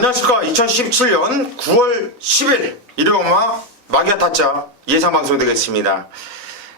안녕하십니까. 2017년 9월 10일 일요엄마 마기아 타짜 예상방송 되겠습니다.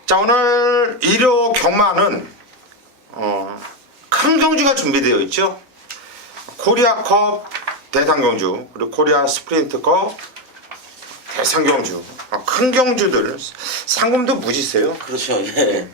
자, 오늘 일요 경마는 큰 경주가 준비되어 있죠. 코리아컵 대상경주, 그리고 코리아 스프린트컵 대상경주, 큰 경주들 상금도 무지 세요. 그렇죠. 예.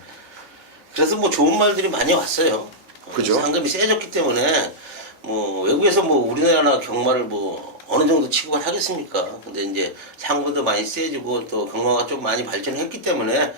그래서 뭐 좋은 말들이 많이 왔어요. 그죠? 상금이 세졌기 때문에 뭐 외국에서 뭐 우리나라 경마를 뭐 어느 정도 취급을 하겠습니까? 근데 이제 상금도 많이 세지고 또 경마가 좀 많이 발전했기 때문에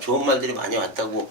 좋은 말들이 많이 왔다고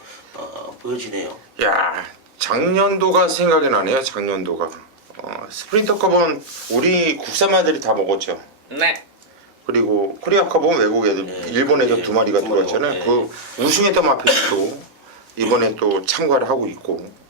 보여지네요. 야, 작년도가 생각이 나네요. 작년도가 스프린터컵은 우리 국산마들이 다 먹었죠. 네. 그리고 코리아컵은 외국 애들, 네. 일본 애들 네. 두 마리가 들어왔잖아요. 네. 그 우승했던 마피도 이번에 또 참가를 하고 있고.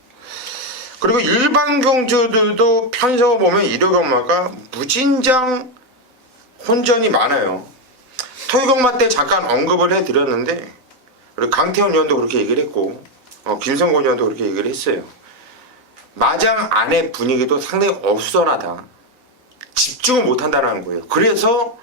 그리고 일반 경주들도 편성을 보면 일요경마가 무진장 혼전이 많아요. 토요경마 때 잠깐 언급을 해드렸는데, 그리고 강태현 의원도 그렇게 얘기를 했고, 김성곤 의원도 그렇게 얘기를 했어요. 마장 안의 분위기도 상당히 어수선하다. 집중을 못한다는 거예요. 그래서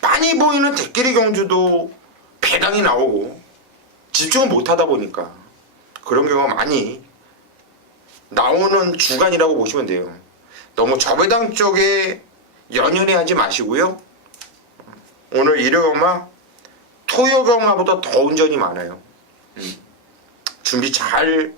빤히 보이는 대끼리 경주도 배당이 나오고 집중을 못하다 보니까 그런 경우가 많이 나오는 주간이라고 보시면 돼요. 너무 저배당 쪽에 연연해 하지 마시고요. 오늘 일요경마 토요경마보다 더 운전이 많아요. 준비 잘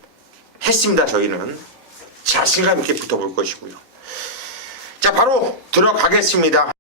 했습니다. 저희는 자신감 있게 붙어볼 것이고요. 자, 바로 들어가겠습니다.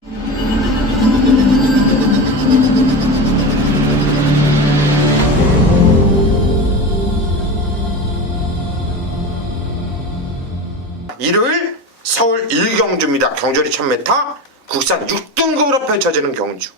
일요일 서울 1경주입니다. 경주리 1000m 국산 6등급으로 펼쳐지는 경주.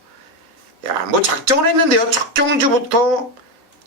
야, 뭐 작정을 했는데요. 첫 경주부터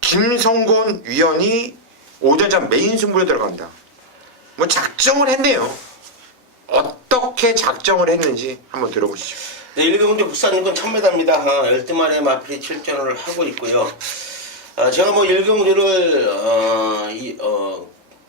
김성곤 위원이 오전자 메인 승부에 들어간다. 뭐 작정을 했네요. 어떻게 작정을 했는지 한번 들어보시죠. 네, 1경주 국산인권 1000m입니다. 12마리의 마필이 출전을 하고 있고요. 제가 뭐 1경주를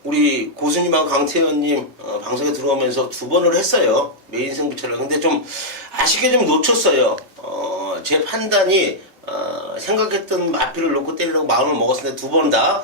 우리 고수님하고 강태현님 방송에 들어오면서 2번을 했어요. 메인 승부처럼. 근데 좀 아쉽게 좀 놓쳤어요. 제 판단이 생각했던 마필을 놓고 때리려고 마음을 먹었는데 2번 다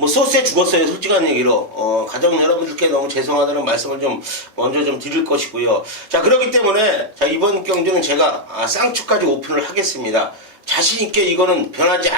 뭐 소스에 죽었어요. 솔직한 얘기로. 가정 여러분들께 너무 죄송하다는 말씀을 좀 먼저 좀 드릴 것이고요. 자, 그렇기 때문에 자, 이번 경주는 제가 쌍추까지 오픈을 하겠습니다. 자신있게 이거는 변하지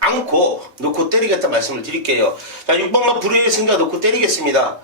않고 놓고 때리겠다 말씀을 드릴게요. 자, 6번마 불의의 승자 놓고 때리겠습니다.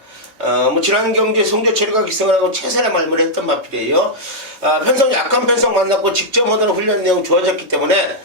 뭐 지난 경기에 송조철이가 기승을 하고 최선의 말문을 했던 마필이에요. 편성 약한 편성 만났고 직접 하던 훈련 내용 좋아졌기 때문에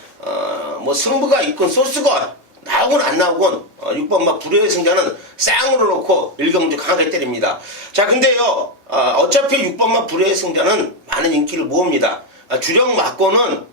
뭐 승부가 있건 소스건 나오건 안 나오건 6번마 불의의 승자는 쌍으로 놓고 1경주 강하게 때립니다. 자, 근데요 어차피 6번마 불의의 승자는 많은 인기를 모읍니다. 주력 맞고는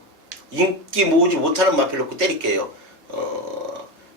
인기 모으지 못하는 마필 놓고 때릴게요.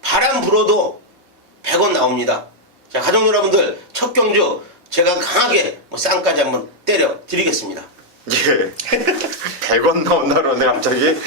바람 불어도 100원 나옵니다. 자, 가족 여러분들 첫 경주 제가 강하게 뭐 쌍까지 한번 때려 드리겠습니다. 예. 100원 나온다는데 갑자기.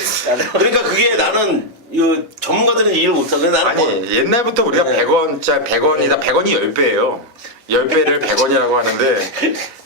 그러니까 그게 나는 이 전문가들은 이해를 못하고 나는 아니 뭐, 옛날부터 우리가 네. 100원짜 100원이다. 100원이 10배예요. 10배를 100원이라고 하는데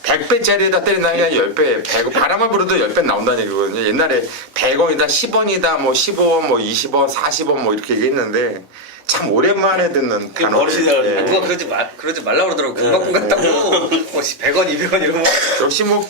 100배짜리에다 때린다는 게 10배. 100, 바람을 불어도 10배 나온다는 얘기거든요. 옛날에 100원이다, 10원이다, 뭐 15원, 뭐 20원, 40원 뭐 이렇게 얘기했는데 참 오랜만에 듣는 단어예요. 누가 그러지 말라 그러더라고. 금방금 같다고. 뭐 100원, 200원 이런 거. 역시 뭐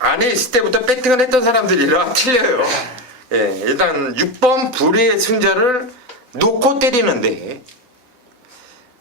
안에 있을 때부터 배팅을 했던 사람들이라 틀려요. 예, 일단 6번 불의의 승자를 놓고 때리는데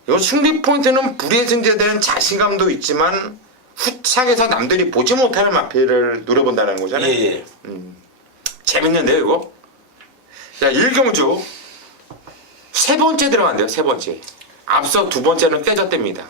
이 승리 포인트는 불의의 승자에 대한 자신감도 있지만 후착에서 남들이 보지 못하는 마필을 노려본다는 거잖아요. 예. 재밌는데요, 이거? 자, 1경주 세 번째 들어간대요. 세 번째. 앞서 두 번째는 깨졌답니다.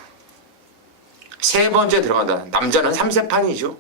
세 번째 들어간다. 남자는 3세판이죠.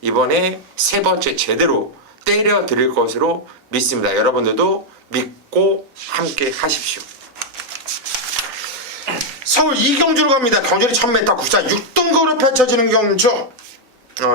이번에 세 번째 제대로 때려 드릴 것으로 믿습니다. 여러분들도 믿고 함께 하십시오. 서울 2경주로 갑니다. 경주리 1000m 국산 6등급으로 펼쳐지는 경주.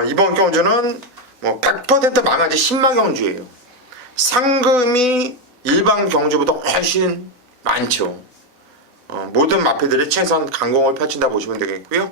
이번 경주는 뭐 100% 망하지 신마 경주예요. 상금이 일반 경주보다 훨씬 많죠. 모든 마필들이 최선 강공을 펼친다 보시면 되겠고요.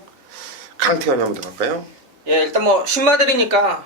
강태현이 한번 더 갈까요? 예, 일단 뭐 신마들이니까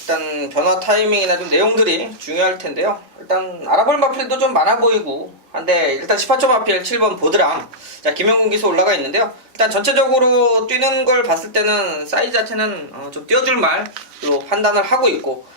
일단 변화 타이밍이나 좀 내용들이 중요할 텐데요. 일단 알아볼 마필도 좀 많아 보이고 한데 일단 18점 마필 7번 보드람. 자, 김영gun 기수 올라가 있는데요. 일단 전체적으로 뛰는 걸 봤을 때는 사이즈 자체는 좀 뛰어줄 말로 판단을 하고 있고,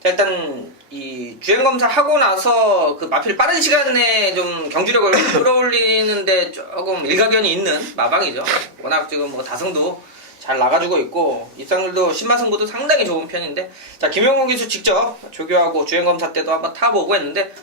자, 일단 이 주행 검사 하고 나서 그 마필 빠른 시간에 좀 경주력을 끌어올리는데 조금 일가견이 있는 마방이죠. 워낙 지금 뭐 다성도 잘 나가주고 있고 입상률도 신마승부도 상당히 좋은 편인데, 자, 김영gun 기수 직접 조교하고 주행 검사 때도 한번 타보고 했는데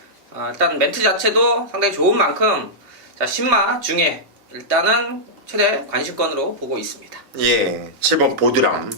일단 멘트 자체도 상당히 좋은 만큼 자, 신마 중에 일단은 최대 관심권으로 보고 있습니다. 예, 7번 보드람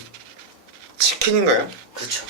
치킨인가요? 그렇죠.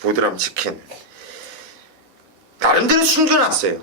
보드람 치킨 나름대로 숨겨놨어요.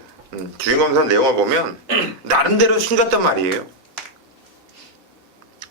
주인검사 내용을 보면 나름대로 숨겼단 말이에요.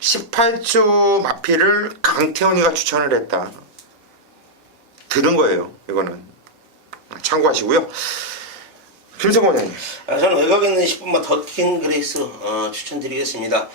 18조 마필을 강태원이가 추천을 했다. 들은 거예요. 이거는 참고하시고요. 김성원 형님. 저는 외곽에 있는 10분마 더킹 그레이스 추천드리겠습니다.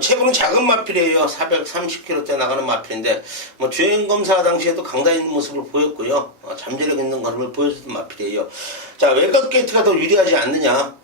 체구는 작은 마필이에요. 430km대 나가는 마필인데 주행 검사 당시에도 강단 있는 모습을 보였고요. 잠재력 있는 걸음을 보여주던 마필이에요. 자, 외곽 게이트가 더 유리하지 않느냐.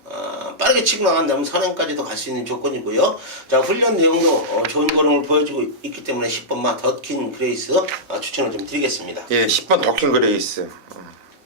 빠르게 치고 나간다면 선행까지도 갈 수 있는 조건이고요. 자, 훈련 내용도 좋은 걸음을 보여주고 있기 때문에 10번마 더킹 그레이스 추천을 좀 드리겠습니다. 예, 10번 더킹 그레이스.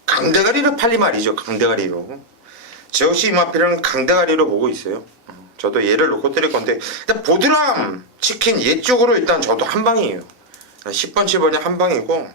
강대가리로 팔리 말이죠. 강대가리로. 저 역시 이 마필은 강대가리로 보고 있어요. 저도 얘를 놓고 때릴 건데, 일단 보드람 치킨 얘 쪽으로 일단 저도 한 방이에요. 10번, 7번이 한 방이고,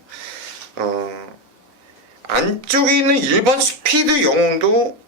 안쪽에 있는 1번 스피드 영웅도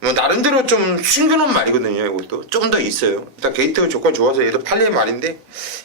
뭐 나름대로 좀 숨겨놓은 말이거든요. 이것도 조금 더 있어요. 일단 게이트 조건 좋아서 얘도 팔릴 말인데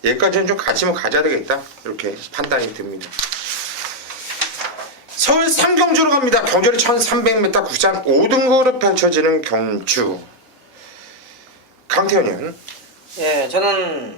얘까지는 좀 가지면 가져야 되겠다, 이렇게 판단이 듭니다. 서울 삼경주로 갑니다. 경주리 1300m 구장 5등급으로 펼쳐지는 경주. 강태현은? 예, 저는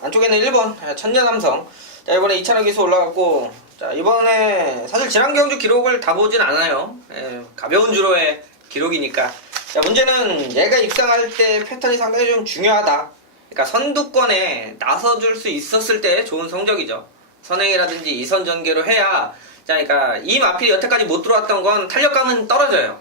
안쪽에는 1번 천년남성. 자, 이번에 2차로 기수 올라갔고, 자, 이번에 사실 지난 경주 기록을 다 보진 않아요. 예, 가벼운 주로의 기록이니까. 자, 문제는 얘가 입상할 때 패턴이 상당히 좀 중요하다. 그러니까 선두권에 나서줄 수 있었을 때 좋은 성적이죠. 선행이라든지 이선 전개로 해야. 자, 그러니까 이 마필이 여태까지 못 들어왔던 건 탄력감은 떨어져요.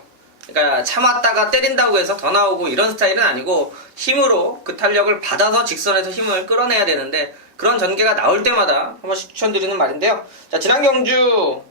그러니까 참았다가 때린다고 해서 더 나오고 이런 스타일은 아니고 힘으로 그 탄력을 받아서 직선에서 힘을 끌어내야 되는데 그런 전개가 나올 때마다 한 번씩 추천드리는 말인데요. 자, 지난 경주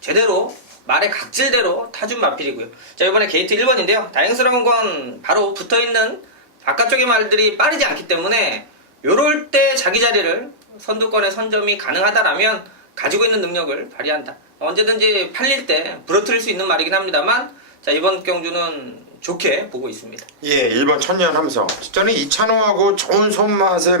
제대로 말의 각질대로 타준 마필이고요. 자, 이번에 게이트 1번인데요. 다행스러운 건 바로 붙어있는 바깥쪽의 말들이 빠르지 않기 때문에 요럴 때 자기 자리를 선두권에 선점이 가능하다라면 가지고 있는 능력을 발휘한다. 언제든지 팔릴 때 부러뜨릴 수 있는 말이긴 합니다만, 자, 이번 경주는 좋게 보고 있습니다. 예, 1번 천년함성. 저는 이찬호하고 좋은 손맛을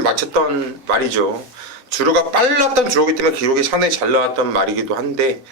맞췄던 말이죠. 주로가 빨랐던 주로기 때문에 기록이 상당히 잘 나왔던 말이기도 한데,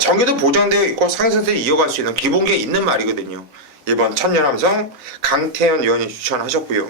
정규도 보장되어 있고 상승세를 이어갈 수 있는 기본기에 있는 말이거든요. 1번 천년함성 강태현 의원이 추천하셨고요.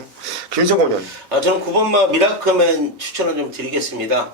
김성곤 의원. 저는 9번마 미라클맨 추천을 좀 드리겠습니다.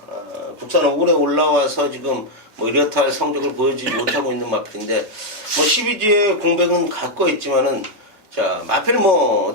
국산 5군에 올라와서 지금 이렇다 할 성적을 보여주지 못하고 있는 마필인데 12주에 공백은 갖고 있지만은, 자, 마필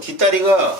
뒷다리가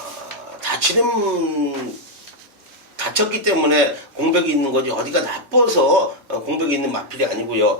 다쳤기 때문에 공백이 있는 거지 어디가 나빠서 공백이 있는 마필이 아니고요.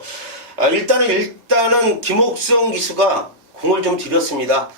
일단은 김옥성 기수가 공을 좀 들였습니다.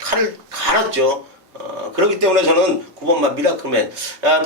칼을 갈았죠. 그렇기 때문에 저는 9번마 미라클맨,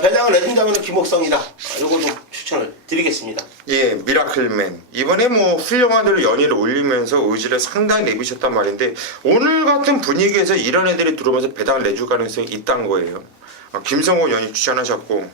배당을 내준다면 김옥성이다. 요거 좀 추천을 드리겠습니다. 예, 미라클맨. 이번에 훌륭한 대로 연의를 올리면서 의지를 상당히 내비셨단 말인데, 오늘 같은 분위기에서 이런 애들이 들어오면서 배당을 내줄 가능성이 있다는 거예요. 김성호 의원이 추천하셨고,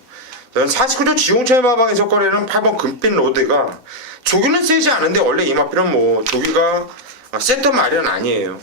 저는 49조 지용철 마방에서 꺼내는 8번 금빛 로드가 조기는 세지 않은데, 원래 이 마필은 조기가 셌던 말은 아니에요.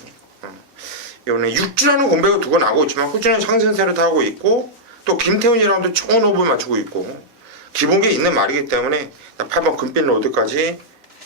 이번에 6주라는 공백을 두고 나오고 있지만 꾸준한 상승세를 타고 있고, 또 김태훈이랑도 좋은 호흡을 맞추고 있고, 기본기에 있는 말이기 때문에 8번 금빛 로드까지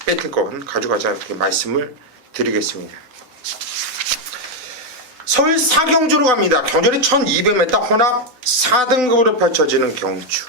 뺏길 건 가져가자, 이렇게 말씀을 드리겠습니다. 서울 사경주로 갑니다. 경주리 1200m 혼합 4등급으로 펼쳐지는 경주.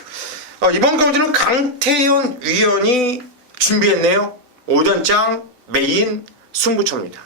이번 경주는 강태현 위원이 준비했네요. 오전장 메인 승부처입니다.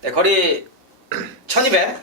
네, 거리 1200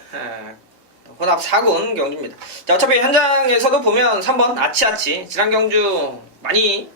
혼합 4군 경주입니다. 자, 어차피 현장에서도 보면 3번 아치아치 지난 경주 많이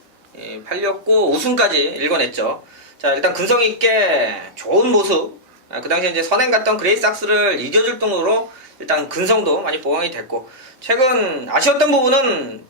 팔렸고 우승까지 일궈냈죠. 자, 일단 근성 있게 좋은 모습. 그 당시에 이제 선행 갔던 그레이삭스를 이겨줄 정도로 일단 근성도 많이 보강이 됐고, 최근 아쉬웠던 부분은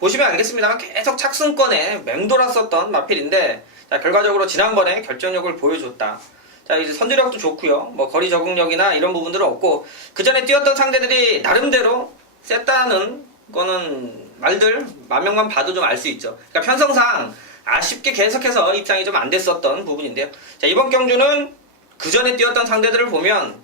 보시면 알겠습니다만 계속 착승권에 맹돌았었던 마필인데, 자, 결과적으로 지난번에 결정력을 보여줬다. 자, 이제 선두력도 좋고요. 뭐 거리 적응력이나 이런 부분들은 없고, 그 전에 뛰었던 상대들이 나름대로 셌다는 거는 말들 만 명만 봐도 좀 알 수 있죠. 그러니까 편성상 아쉽게 계속해서 입상이 좀 안 됐었던 부분인데요. 자, 이번 경주는 그 전에 뛰었던 상대들을 보면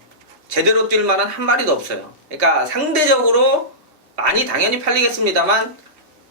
제대로 뛸 만한 한 마리도 없어요. 그러니까 상대적으로 많이 당연히 팔리겠습니다만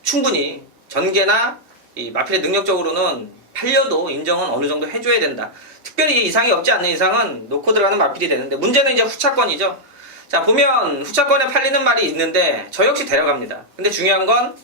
충분히 전개나 이 마필의 능력적으로는 팔려도 인정은 어느 정도 해줘야 된다. 특별히 이상이 없지 않는 이상은 놓고 들어가는 마필이 되는데, 문제는 이제 후차권이죠. 자, 보면 후차권에 팔리는 말이 있는데 저 역시 데려갑니다. 근데 중요한 건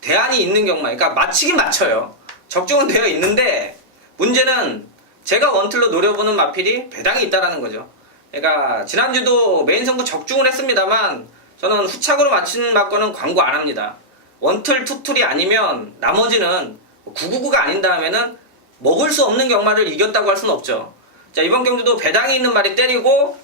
대안이 있는 경우만, 그러니까 맞히긴 맞춰요. 적중은 되어 있는데 문제는 제가 원틀로 노려보는 마필이 배당이 있다라는 거죠. 그러니까 지난주도 메인 성부 적중을 했습니다만 저는 후착으로 맞춘 맞고는 광고 안 합니다. 원틀 투툴이 아니면 나머지는 999가 아닌 다음에는 먹을 수 없는 경마를 이겼다고 할 수는 없죠. 자, 이번 경주도 배당이 있는 말이 때리고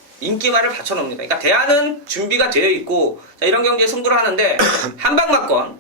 인기말을 받쳐놓습니다. 그러니까 대안은 준비가 되어 있고, 자, 이런 경주에 승부를 하는데 한방 맞건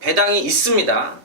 배당이 있습니다.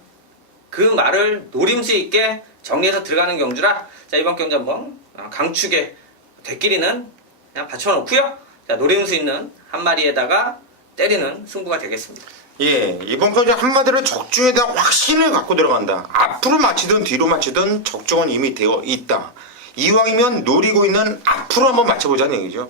그 말을 노림수 있게 정리해서 들어가는 경주라, 자, 이번 경주 한번 강축에 대끼리는 그냥 받쳐놓고요. 자, 노림수 있는 한 마리에다가 때리는 승부가 되겠습니다. 예, 이번 경주 한마디로 적중에 대한 확신을 갖고 들어간다. 앞으로 맞히든 뒤로 맞히든 적중은 이미 되어 있다. 이왕이면 노리고 있는 앞으로 한번 맞춰보자는 얘기죠.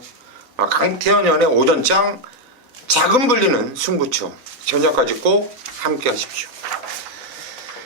강태현 연의 오전장 작은 불리는 승부처. 전장까지 꼭 함께 하십시오.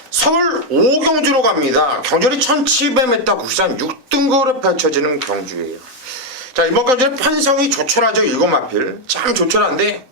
서울 5경주로 갑니다. 경주는 1700m 국산 6등급으로 펼쳐지는 경주예요. 자, 이번 경주는 편성이 조촐하죠. 7마필 참 조촐한데,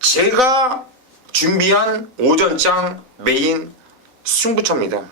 제가 준비한 오전장 메인 승부처입니다.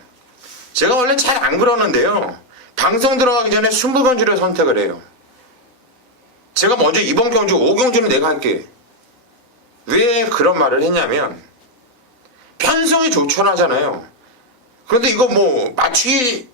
제가 원래 잘 안 그러는데요, 방송 들어가기 전에 승부경주를 선택을 해요. 제가 먼저 이번 경주 5경주는 내가 할게. 왜 그런 말을 했냐면, 편성이 조촐하잖아요. 그런데 이거 뭐 맞추기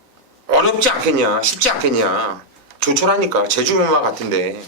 어렵지 않겠냐, 쉽지 않겠냐. 조촐하니까 제주명마 같은데.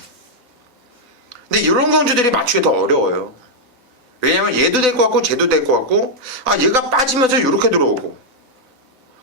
근데 이런 경주들이 맞추기 더 어려워요. 왜냐면 얘도 될 것 같고 쟤도 될 것 같고, 얘가 빠지면서 이렇게 들어오고,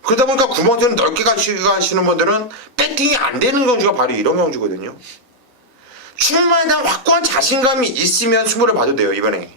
그러다 보니까 구멍들은 넓게 가시는 분들은 배팅이 안 되는 경주가 바로 이런 경주거든요. 출마에 대한 확고한 자신감이 있으면 승부를 봐도 돼요. 이번에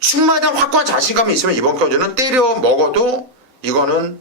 출마에 대한 확고한 자신감이 있으면 이번 경주는 때려 먹어도 이거는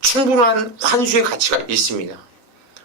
충분한 환수의 가치가 있습니다.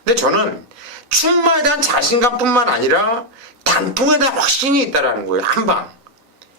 근데 저는 출마에 대한 자신감뿐만 아니라 단통에 대한 확신이 있다라는 거예요. 한방,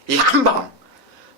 이 한방,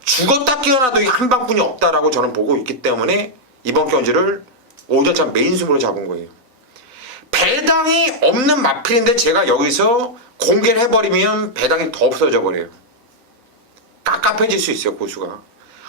죽었다 깨어나도 이 한방뿐이 없다라고 저는 보고 있기 때문에 이번 경주를 오전장 메인 승부로 잡은 거예요. 배당이 없는 마필인데 제가 여기서 공개를 해버리면 배당이 더 없어져 버려요. 깝깝해질 수 있어요, 고수가.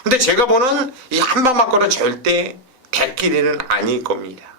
근데 제가 보는 이 한방 맞고는 절대 대끼리는 아닐 겁니다.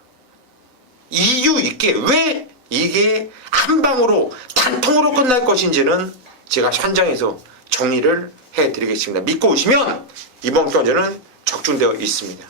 이유 있게 왜 이게 한방으로 단통으로 끝날 것인지는 제가 현장에서 정리를 해드리겠습니다. 믿고 오시면 이번 경주는 적중되어 있습니다.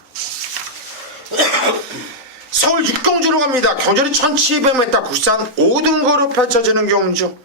서울 6경주로 갑니다. 경주는 1700m 국산 5등급으로 펼쳐지는 경주.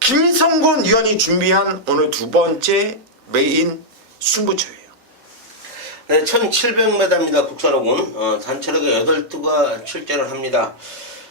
김성곤 위원이 준비한 오늘 두 번째 메인 승부처예요. 네, 1700m입니다. 국산호군. 단체력에 8두가 출전을 합니다.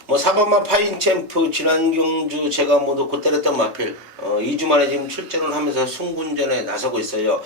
뭐 4번마 파인챔프 지난 경주 제가 모두 곧 때렸던 마필 2주 만에 지금 출전을 하면서 승군전에 나서고 있어요.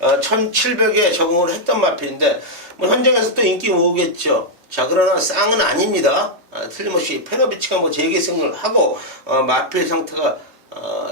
1700에 적응을 했던 마필인데 뭐 현장에서 또 인기 오겠죠. 자, 그러나 쌍은 아닙니다. 틀림없이 페노비치가 뭐 재계승을 하고 마필 상태가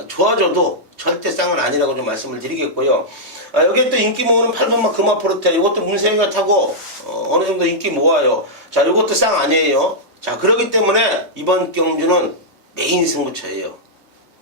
좋아져도 절대 쌍은 아니라고 좀 말씀을 드리겠고요. 여기에 또 인기 모으는 8번마 금화포르테, 이것도 문세영이가 타고 어느 정도 인기 모아요. 자, 이것도 쌍 아니에요. 자, 그렇기 때문에 이번 경주는 메인 승부처예요.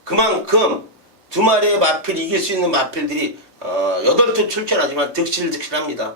그만큼 두 마리의 마필, 이길 수 있는 마필들이 8두 출전하지만 득실합니다.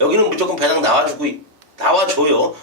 여기는 무조건 배당 나와줘요.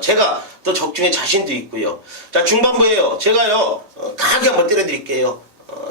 제가 또 적중에 자신도 있고요. 자, 중반부에요. 제가요, 강하게 한번 때려드릴게요.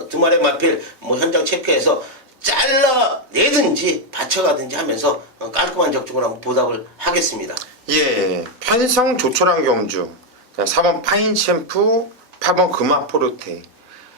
두 마리의 마필, 뭐 현장 체크해서 잘라내든지 받쳐가든지 하면서 깔끔한 적중을 한번 보답을 하겠습니다. 예, 편성 조촐한 경주, 4번 파인 챔프, 8번 금화포르테.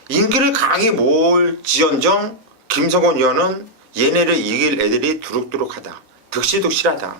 인기를 강하게 모을지언정 김성곤 의원은 얘네를 이길 애들이 두룩두룩하다, 득실득실하다.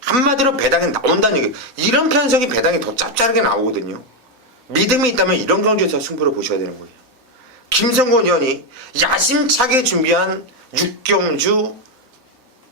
한마디로 배당이 나온다는 얘기. 이런 편성이 배당이 더 짭짤하게 나오거든요. 믿음이 있다면 이런 경주에서 승부를 보셔야 되는 거예요. 김성곤 의원이 야심차게 준비한 6경주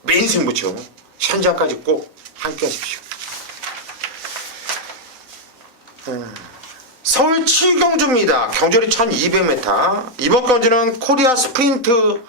메인 승부처 현장까지 꼭 함께 하십시오. 서울 7경주입니다. 경주리 1200m. 이번 경주는 코리아 스프린트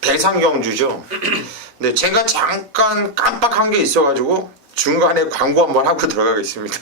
대상 경주죠. 네, 제가 잠깐 깜빡한 게 있어가지고 중간에 광고 한번 하고 들어가겠습니다.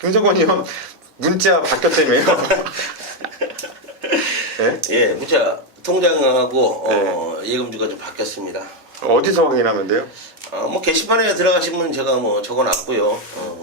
김성곤 의원 문자 바뀌었다며요? 네? 예, 문자 통장하고 예금주가 좀 바뀌었습니다. 어디서 확인하면 돼요? 뭐 게시판에 들어가시면 제가 뭐 적어놨고요.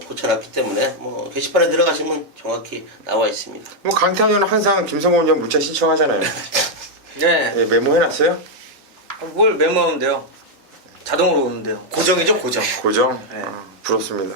고쳐놨기 때문에 뭐 게시판에 들어가시면 정확히 나와 있습니다. 뭐 강태환 의원은 항상 김성곤 의원 문자 신청하잖아요. 네. 예, 메모해놨어요? 뭘 메모하면 돼요? 자동으로 오는데요. 고정이죠, 고정. 고정? 네. 부럽습니다.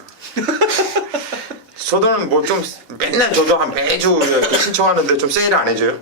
저도는 뭐 좀 맨날 저도 한 매주 이렇게 신청하는데 좀 세일 안 해줘요?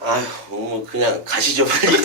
아휴, 뭐 그냥 가시죠 빨리.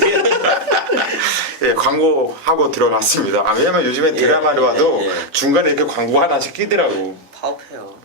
예, 광고하고 들어갔습니다. 왜냐면 요즘에 드라마를 봐도 중간에 이렇게 광고 하나씩 끼더라고. 파업해요.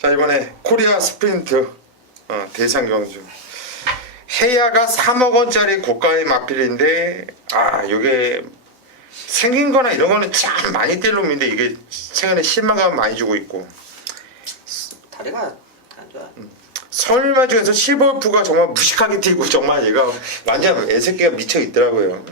자, 이번에 코리아 스프린트 대상 경주. 해야가 3억 원짜리 고가의 마필인데, 이게 생긴 거나 이런 거는 참 많이 뛸 놈인데, 이게 최근에 실망감 많이 주고 있고. 다리가 안 좋아. 설마 중에서 실버프가 정말 무식하게 뛰고 정말 얘가 완전 애새끼가 미쳐 있더라고요.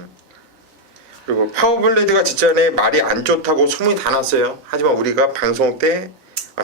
그리고 파워블레드가 직전에 말이 안 좋다고 소문이 다 났어요. 하지만 우리가 방송 때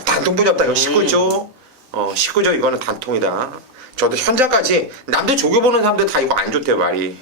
단통 부잡다 이거 19조 19조 이거는 단통이다. 저도 현장까지 남들 조교보는 사람들 다 이거 안 좋대요 말이.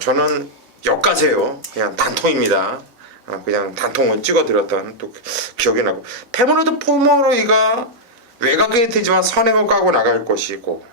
저는 역가세요. 그냥 단통입니다. 그냥 단통을 찍어드렸던 또 기억이 나고. 페모로드 포머로이가 외곽에 되지만 선행을 까고 나갈 것이고.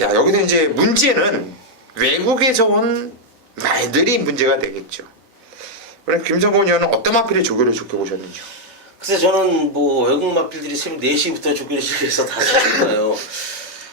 야, 여기서 이제 문제는 외국에서 온 말들이 문제가 되겠죠. 그럼 김성곤 의원은 어떤 마필의 조교를 좋게 보셨는지요? 글쎄 저는 뭐 외국 마필들이 새벽 4시부터 조교를 시작해서 다 시작했어요.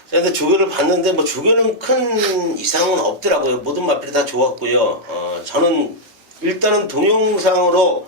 근데 조교를 봤는데 뭐 조교는 큰 이상은 없더라고요. 모든 마필이 다 좋았고요. 저는 일단은 동영상으로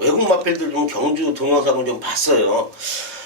외국 마필들 좀 경주 동영상을 좀 봤어요.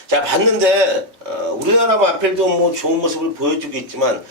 자, 봤는데 우리나라 마필도 뭐 좋은 모습을 보여주고 있지만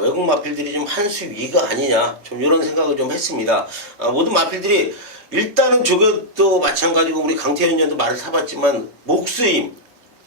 외국 마필들이 좀 한 수 위가 아니냐 좀 이런 생각을 좀 했습니다. 모든 마필들이 일단은 조교도 마찬가지고 우리 강태현 의원도 말을 타봤지만 목수임,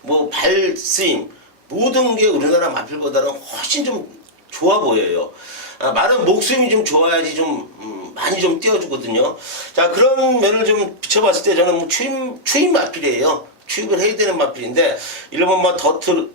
뭐 발스임 모든 게 우리나라 마필보다는 훨씬 좀 좋아 보여요. 말은 목숨이 좀 좋아야지 좀 많이 좀 띄워주거든요. 자, 그런 면을 좀 비춰봤을 때 저는 뭐 추임 마필이에요. 추입을 해야 되는 마필인데 1번 뭐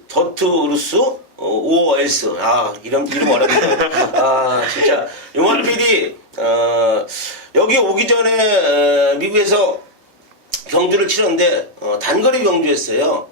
더트루스 5엘스 이름 어렵네요. 진짜 요 마필이 여기 오기 전에 미국에서 경주를 치렀는데 단거리 경주였어요.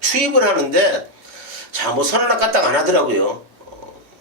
추입을 하는데 자, 뭐 선 하나 까딱 안 하더라고요.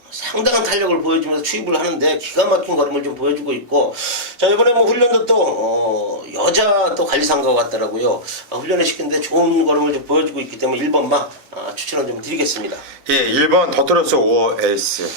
상당한 탄력을 보여주면서 추입을 하는데 기가 막힌 걸음을 좀 보여주고 있고, 자, 이번에 뭐 훈련도 또 여자 또 관리상과 같더라고요. 훈련을 시키는데 좋은 걸음을 좀 보여주고 있기 때문에 1번만 추천을 좀 드리겠습니다. 예, 1번 더트러스 5S.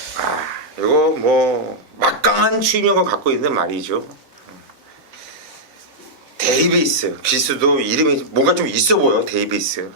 이거 뭐 막강한 추임력을 갖고 있는 말이죠. 데이비스 기수도 이름이 뭔가 좀 있어 보여. 데이비스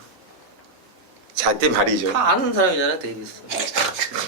잘때 말이죠. 다 아는 사람이잖아, 데이비스.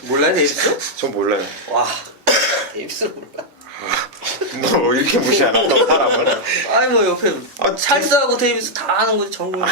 몰라요, 데이비스? 전 몰라요. 와, 데이비스를 몰라. 뭐 이렇게 무시하나 어떤 사람을. 아니 뭐 옆에 찰스하고 데이비스 다 아는 거지, 전국.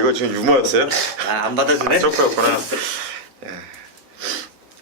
이거 지금 유머였어요? 안 받아주네. 조커였구나. 예.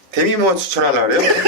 데미 뭐 추천하려고 그래요?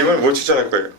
이번에 뭘 추천할 거예요?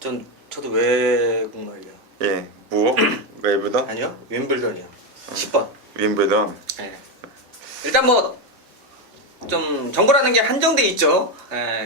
저도 외국말이요. 예, 뭐? 웨이브던? 아니요, 윈블던이요. 10번. 윈블던. 네. 일단 뭐 좀 정보라는 게 한정돼 있죠.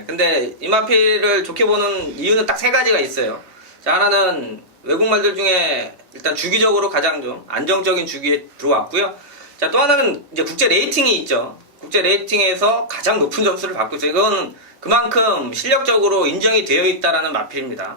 근데 이 마필을 좋게 보는 이유는 딱 세 가지가 있어요. 자, 하나는 외국말들 중에 일단 주기적으로 가장 좀 안정적인 주기에 들어왔고요. 자, 또 하나는 이제 국제 레이팅이 있죠. 국제 레이팅에서 가장 높은 점수를 받고 있어요. 이건 그만큼 실력적으로 인정이 되어 있다라는 마필입니다.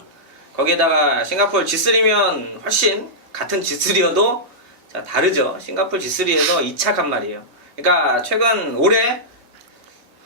거기에다가 싱가포르 G3면 훨씬 같은 G3여도 자, 다르죠. 싱가포르 G3에서 2차 간 말이에요. 그러니까 최근 올해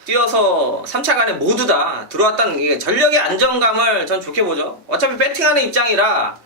뛰어서 3차 간에 모두 다 들어왔다는 게 전력의 안정감을 전 좋게 보죠. 어차피 배팅하는 입장이라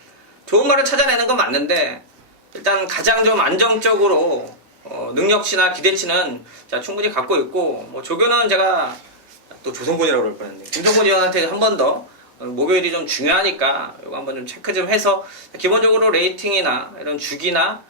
좋은 말을 찾아내는 건 맞는데 일단 가장 좀 안정적으로 능력치나 기대치는 자, 충분히 갖고 있고 뭐 조교는 제가 또 조성곤이라고 그럴 뻔했는데 김성곤 위원한테 한 번 더 목요일이 좀 중요하니까 이거 한번 좀 체크 좀 해서 기본적으로 레이팅이나 이런 주기나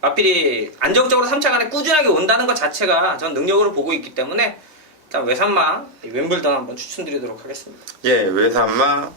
마필이 안정적으로 3차 간에 꾸준하게 온다는 것 자체가 전 능력으로 보고 있기 때문에 일단 외산마 윈블던 한번 추천드리도록 하겠습니다. 예, 외산마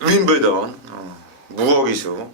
윈블던 무어기수.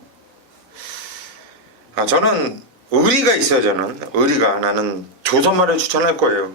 저는 의리가 있어요. 저는 의리가 나는 조선말을 추천할 거예요.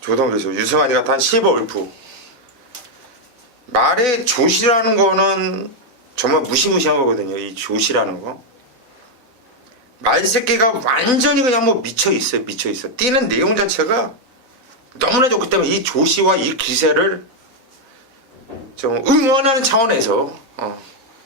조선기수 유승환이가 탄 실버 울프. 말의 조시라는 거는 정말 무시무시한 거거든요. 이 조시라는 거. 말새끼가 완전히 그냥 뭐 미쳐 있어요. 미쳐 있어. 뛰는 내용 자체가 너무나 좋기 때문에 이 조시와 이 기세를 좀 응원하는 차원에서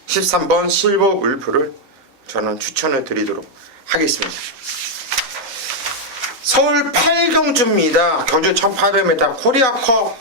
13번 실버 울프를 저는 추천을 드리도록 하겠습니다. 서울 8경주입니다. 경주 1800m 코리아컵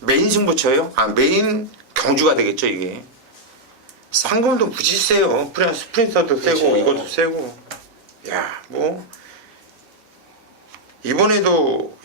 메인 승부처요? 메인 경주가 되겠죠 이게. 상금도 무지 세요. 스프린터도 세고 그렇죠. 이것도 세고. 야, 뭐 이번에도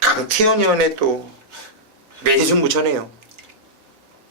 강태현 의원의 또 메인 승부처네요.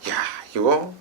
야, 이거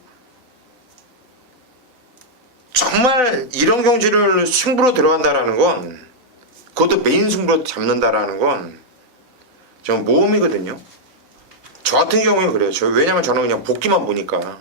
정말 이런 경주를 승부로 들어간다라는 건 그것도 메인 승부로 잡는다라는 건 좀 모험이거든요. 저 같은 경우는 그래요. 왜냐면 저는 그냥 복기만 보니까.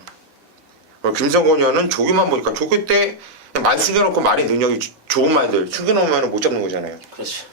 김성곤 의원은 조기만 보니까 조기 때 말 숨겨놓고 말의 능력이 좋은 말들 숨겨놓으면 못 잡는 거잖아요. 그렇죠.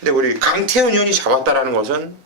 근데 우리 강태현 의원이 잡았다라는 것은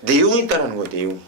내용이 있다라는 거예요. 내용이.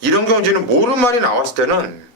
이런 경주는 모르는 말이 나왔을 때는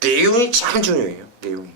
내용이 참 중요해요. 내용이.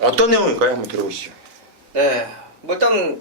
어떤 내용일까요? 한번 들어보시죠. 네, 뭐 일단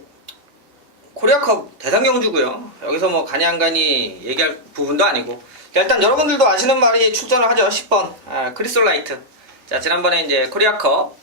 코리아컵 대상 경주고요. 여기서 뭐 간이 안 간이 얘기할 부분도 아니고 일단 여러분들도 아시는 말이 출전을 하죠. 10번 크리솔라이트. 자, 지난번에 이제 코리아컵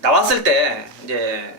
나왔을 때 이제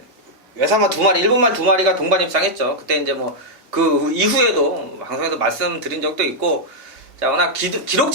외사마 2마리, 일본말 2마리가 동반 입상했죠. 그때 이제 뭐 그 이후에도 방송에서 말씀드린 적도 있고, 자, 워낙 기록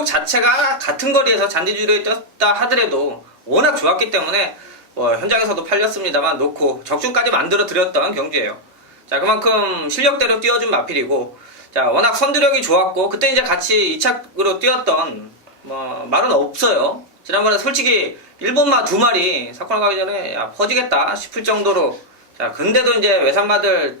자체가 같은 거리에서 잔디줄에 떴다 하더라도 워낙 좋았기 때문에 뭐 현장에서도 팔렸습니다만 놓고 적중까지 만들어 드렸던 경주예요. 자, 그만큼 실력대로 뛰어준 마필이고, 자, 워낙 선두력이 좋았고, 그때 이제 같이 2착으로 뛰었던 뭐 말은 없어요. 지난번에 솔직히 일본마 2마리 사건 가기 전에 퍼지겠다 싶을 정도로, 자, 근데도 이제 외산마들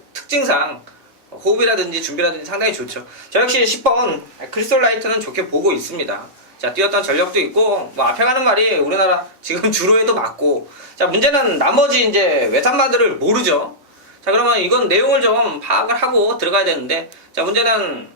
특징상 호흡이라든지 준비라든지 상당히 좋죠. 저 역시 10번 크리솔라이트는 좋게 보고 있습니다. 자, 뛰었던 전력도 있고, 뭐 앞에 가는 말이 우리나라 지금 주로에도 맞고, 자, 문제는 나머지 이제 외산마들을 모르죠. 자, 그러면 이건 내용을 좀 파악을 하고 들어가야 되는데, 자, 문제는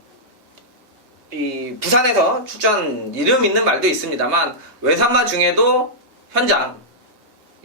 이 부산에서 출전 이름 있는 말도 있습니다만 외산마 중에도 현장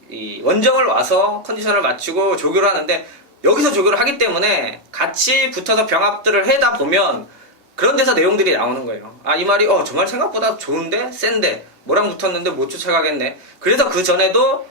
이 원정을 와서 컨디션을 맞추고 조교를 하는데 여기서 조교를 하기 때문에 같이 붙어서 병합들을 해다 보면 그런 데서 내용들이 나오는 거예요. 이 말이 저 말 생각보다 좋은데 센데 뭐랑 붙었는데 못 쫓아가겠네. 그래서 그 전에도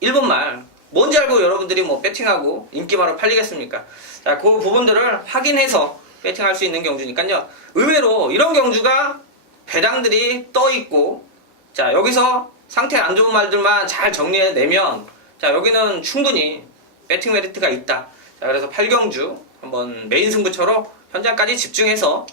일본말 뭔지 알고 여러분들이 뭐 배팅하고 인기말로 팔리겠습니까? 자, 그 부분들을 확인해서 배팅할 수 있는 경주니까요. 의외로 이런 경주가 배당들이 떠 있고, 자, 여기서 상태 안 좋은 말들만 잘 정리해내면, 자, 여기는 충분히 배팅 메리트가 있다. 자, 그래서 8경주 한번 메인 승부처로 현장까지 집중해서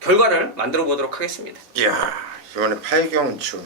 결과를 만들어 보도록 하겠습니다. 이야, 이번에 8경주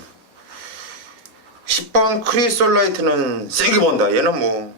10번 크리솔라이트는 세게 본다. 얘는 뭐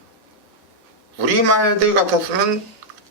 우리말들 같았으면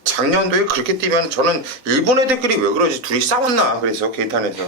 작년도에 그렇게 뛰면 저는 일본 애들끼리 왜 그러지? 둘이 싸웠나? 그래서 게이탄에서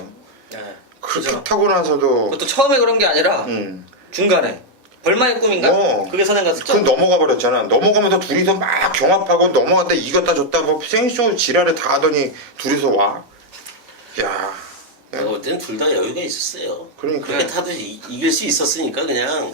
네, 그렇게 그죠. 타고 나서도 그것도 처음에 그런 게 아니라 중간에 벌마의 꿈인가? 그게 선행 갔었죠? 그 넘어가 버렸잖아. 넘어가면서 둘이서 막 경합하고 넘어갔다 이겼다 졌다 뭐 생쇼 지랄을 다 하더니 둘이서 와. 야. 내가 볼 때는 둘 다 여유가 있었어요. 그러니까. 그렇게 타도 이길 수 있었으니까 그냥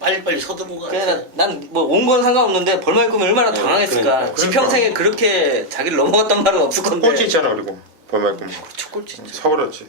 빨리빨리 서두른 것 같아. 그냥 난뭐 온 건 상관없는데 벌말 꿈이 얼마나 당황했을까. 그러니까. 지평생에 그렇게 자기를 넘어갔던 말은 없을 건데. 꼴찌 있잖아. 그리고 벌말꿈 첫 꼴찌. 서울었지.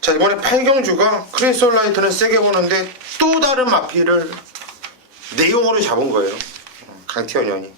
자, 이번에 8경주가 크리솔라이트는 세게 보는데 또 다른 마피를 내용으로 잡은 거예요. 강태현 의원이.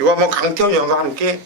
이거 한번 강태현 의원과 함께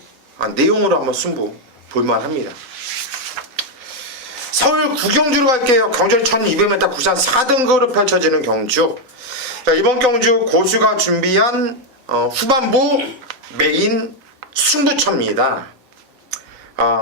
내용으로 한번 승부 볼만합니다. 서울 9경주로 갈게요. 경전 1200m 부산 4등급으로 펼쳐지는 경주. 자, 이번 경주 고수가 준비한 후반부 메인 승부처입니다.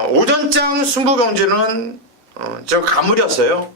오전장 승부 경주는 저 가물이었어요.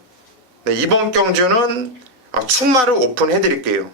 네, 이번 경주는 충마를 오픈해 드릴게요.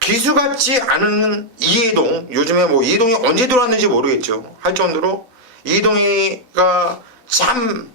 기수 같지 않은 이해동, 요즘에 뭐 이해동이 언제 들어왔는지 모르겠죠. 할 정도로 이해동이가 참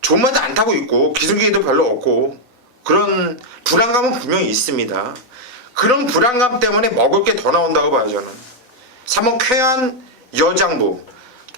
존맛도 안 타고 있고 기승기도 별로 없고 그런 불안감은 분명히 있습니다. 그런 불안감 때문에 먹을 게 더 나온다고 봐요, 저는. 3번 쾌한 여장부,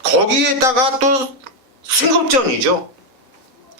거기에다가 또 승급전이죠.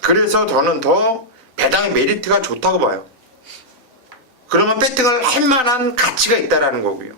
그래서 저는 더 배당의 메리트가 좋다고 봐요. 그러면 배팅을 할 만한 가치가 있다라는 거고요.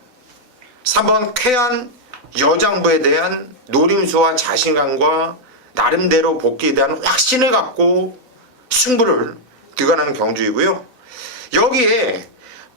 3번 쾌한 여장부에 대한 노림수와 자신감과 나름대로 복귀에 대한 확신을 갖고 승부를 들어가는 경주이고요. 여기에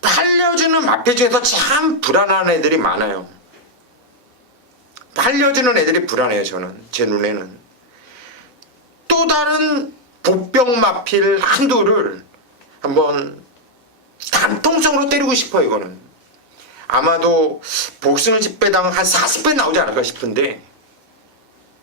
팔려주는 마패 중에서 참 불안한 애들이 많아요. 팔려주는 애들이 불안해요. 저는 제 눈에는 또 다른 복병 마필 한두를 한번 단통성으로 때리고 싶어요. 이거는 아마도 복승 집배당 한 40배 나오지 않을까 싶은데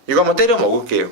이거 한번 때려 먹을게요.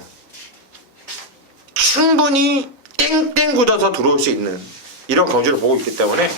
충분히 땡땡 굳어서 들어올 수 있는 이런 경주를 보고 있기 때문에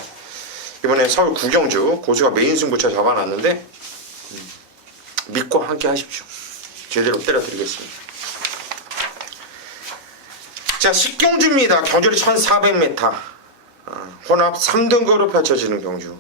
이번에 서울 9경주 고수가 메인 승부처 잡아놨는데 믿고 함께 하십시오. 제대로 때려드리겠습니다. 자, 10경주입니다. 경주리 1400m 혼합 3등급으로 펼쳐지는 경주.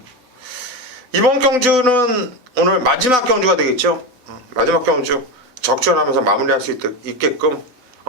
이번 경주는 오늘 마지막 경주가 되겠죠. 마지막 경주 적절하면서 마무리할 수 있게끔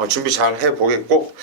준비 잘 해보겠고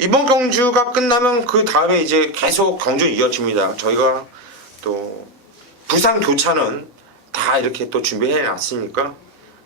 이번 경주가 끝나면 그 다음에 이제 계속 경주 이어집니다. 저희가 또 부산 교차는 다 이렇게 또 준비해 놨으니까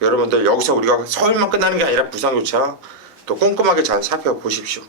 여러분들 여기서 우리가 서울만 끝나는 게 아니라 부산 교차 또 꼼꼼하게 잘 살펴보십시오.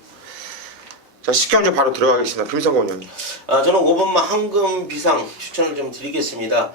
자, 10경주 바로 들어가겠습니다. 김성곤 의원님. 저는 5번마 황금 비상 추천을 좀 드리겠습니다.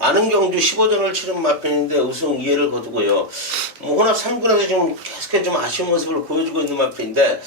많은 경주 15전을 치른 마편인데 우승 2회를 거두고요. 혼합 3군에서 좀 계속해서 좀 아쉬운 모습을 보여주고 있는 마편인데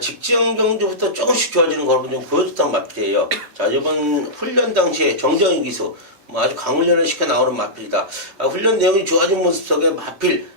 직전 경주부터 조금씩 좋아지는 걸음을 좀 보여줬던 마필이에요. 자, 이번 훈련 당시에 정정희 기수 아주 강훈련을 시켜 나오는 마필이다. 훈련 내용이 좋아진 모습 속에 마필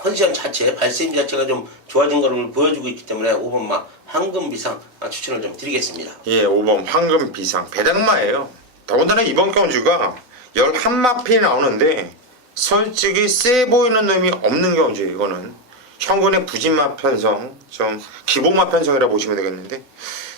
컨디션 자체, 발세임 자체가 좀 좋아진 걸음을 보여주고 있기 때문에 5번마 황금 비상 추천을 좀 드리겠습니다. 예, 5번 황금 비상 배당마예요. 더군다나 이번 경주가 11마필이 나오는데 솔직히 세 보이는 놈이 없는 경주예요. 이거는 현군의 부진마 편성, 좀 기복마 편성이라 보시면 되겠는데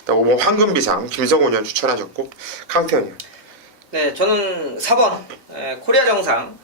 5번 황금 비상 김성훈 의원 추천하셨고 강태현 의원. 네, 저는 4번 코리아 정상.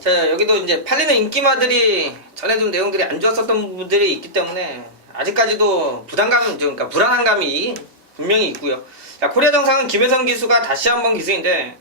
자, 여기도 이제 팔리는 인기마들이 전해준 내용들이 안 좋았었던 부분들이 있기 때문에 아직까지도 부담감, 그러니까 불안한 감이 분명히 있고요. 자, 코리아 정상은 김혜성 기수가 다시 한번 기수인데,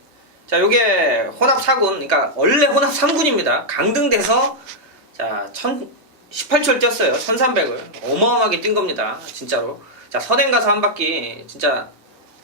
자, 요게 혼합 4군, 그러니까 원래 혼합 3군입니다. 강등돼서 자 18초를 뛰었어요. 1300을 어마어마하게 뛴 겁니다. 진짜로. 자, 선행 가서 한 바퀴 진짜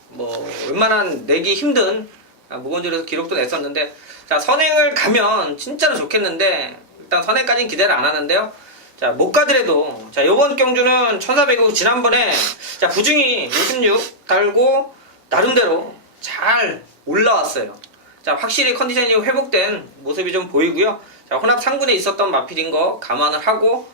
뭐 웬만한 내기 힘든 무건줄에서 기록도 냈었는데, 자, 선행을 가면 진짜로 좋겠는데 일단 선행까지는 기대를 안 하는데요. 자, 못 가더라도 자, 요번 경주는 1400이 지난번에 자, 부중이 56 달고 나름대로 잘 올라왔어요. 자, 확실히 컨디션이 회복된 모습이 좀 보이고요. 자, 혼합 상군에 있었던 마필인 거 감안을 하고,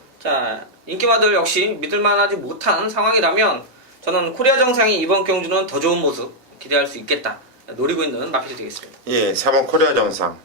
자, 인기마들 역시 믿을만하지 못한 상황이라면 저는 코리아 정상이 이번 경주는 더 좋은 모습 기대할 수 있겠다 노리고 있는 마필이 되겠습니다. 예, 4번 코리아 정상.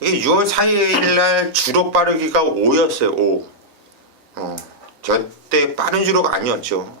이게 6월 4일날 주로 빠르기가 5였어요. 5. 저때 빠른 주로가 아니었죠.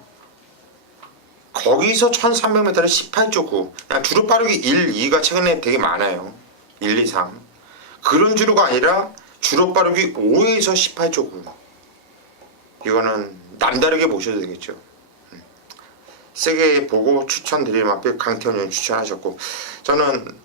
거기서 1300m는 18조 9. 주로 빠르기 1, 2가 최근에 되게 많아요. 1, 2, 3. 그런 주로가 아니라 주로 빠르기 5에서 18조 9. 이거는 남다르게 보셔도 되겠죠. 세게 보고 추천드릴 마필 강태현 의원 추천하셨고, 저는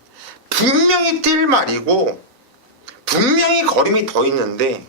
분명히 뛸 말이고 분명히 거림이 더 있는데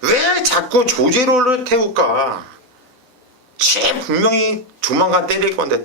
왜 자꾸 조제로를 태울까? 분명히 조만간 때릴 건데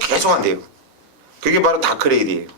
계속 안 돼요. 그게 바로 다크레이드예요.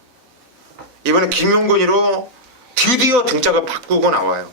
이번에 김용근이로 드디어 등짝을 바꾸고 나와요.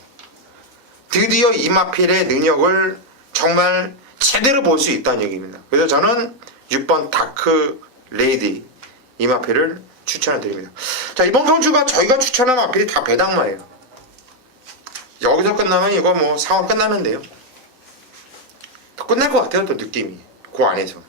드디어 이마필의 능력을 정말 제대로 볼 수 있다는 얘기입니다. 그래서 저는 6번 다크레이디 이마필을 추천해 드립니다. 자, 이번 경주가 저희가 추천한 마필이 다 배당마예요. 여기서 끝나면 이거 뭐 상황 끝나는데요. 또 끝날 것 같아요. 또 느낌이 그 안에서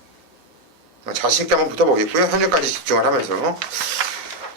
자신있게 한번 붙어보겠고요. 현재까지 집중을 하면서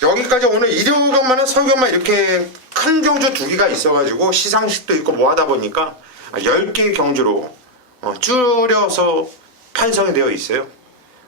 여기까지 오늘 일요일간만은 서울경만 이렇게 큰 경주 두 개가 있어가지고 시상식도 있고 뭐 하다 보니까 10개의 경주로 줄여서 편성이 되어 있어요.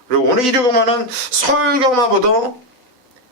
그리고 오늘 일요일간만은 서울경마보다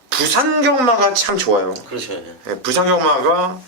부산경마가 참 좋아요. 그렇죠. 예, 부산경마가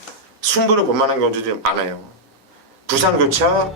승부를 볼 만한 경주들이 많아요. 부산교차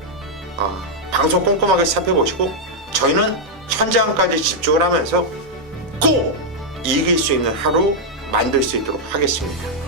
방송 꼼꼼하게 살펴보시고 저희는 현장까지 집중을 하면서 꼭 이길 수 있는 하루 만들 수 있도록 하겠습니다.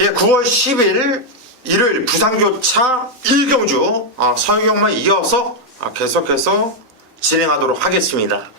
예, 9월 10일 일요일 부산교차 1경주 서울경만 이어서 계속해서 진행하도록 하겠습니다.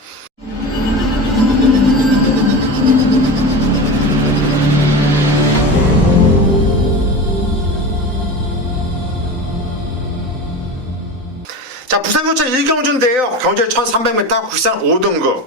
자, 부산교차 1경주인데요. 경주에 1300m 국산 5등급.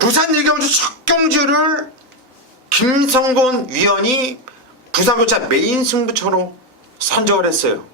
부산 1경주 첫 경주를 김성곤 위원이 부산교차 메인 승부처로 선정을 했어요.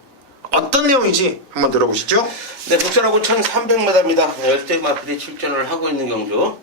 어떤 내용인지 한번 들어보시죠. 네, 국산하고 1300m입니다. 열대 마필이 출전을 하고 있는 경주.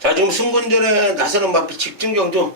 자, 지금 승군전에 나서는 마필 직진 경주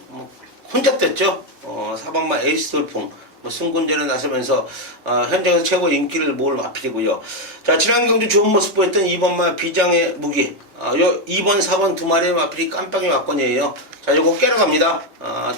혼자 떴죠. 4번마 에이스 돌풍 승군전에 나서면서 현장에서 최고 인기를 모을 마필이고요. 자, 지난 경주 좋은 모습 보였던 2번마 비장의 무기. 요 2번, 4번 두 마리의 마필이 깜빡이 막건이에요. 자, 요거 깨러 갑니다.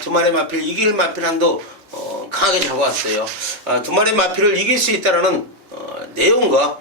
두 마리의 마필 이길 마필 한도 강하게 잡아왔어요. 두 마리의 마필을 이길 수 있다라는 내용과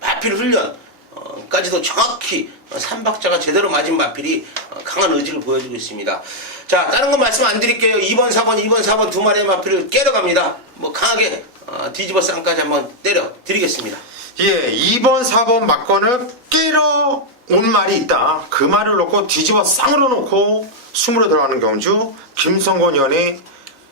마필 훈련까지도 정확히 3박자가 제대로 맞은 마필이 강한 의지를 보여주고 있습니다. 자, 다른 건 말씀 안 드릴게요. 2번, 4번 두 마리의 마필을 깨러 갑니다. 뭐 강하게 뒤집어 쌍까지 한번 때려 드리겠습니다. 예, 2번, 4번 막건을 깨러 온 말이 있다. 그 말을 놓고 뒤집어 쌍으로 놓고 숨으로 들어가는 경주 김성곤 의원의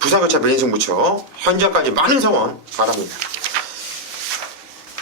부산교차 메인 승부처 현재까지 많은 성원 바랍니다.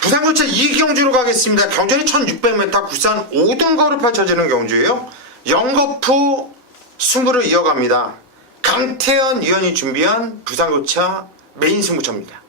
부산교차 2경주로 가겠습니다. 경주는 1600m 국산 5등거로 펼쳐지는 경주예요. 영거푸 승부를 이어갑니다. 강태현 의원이 준비한 부산교차 메인 승부처입니다.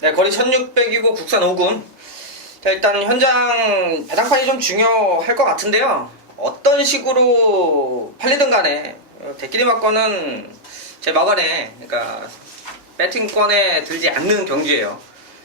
네, 거리 1600이고 국산 5군. 자, 일단 현장 배당판이 좀 중요할 것 같은데요. 어떤 식으로 팔리든 간에 대끼리 막건은 제 막안에, 그러니까 배팅권에 들지 않는 경주예요.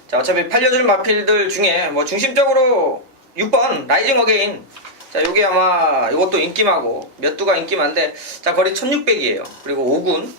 자, 어차피 팔려줄 마필들 중에 뭐 중심적으로 6번 라이징 어게인. 자, 요게 아마 이것도 인기마고 몇 두가 인기만데, 자, 거리 1600이에요. 그리고 5군.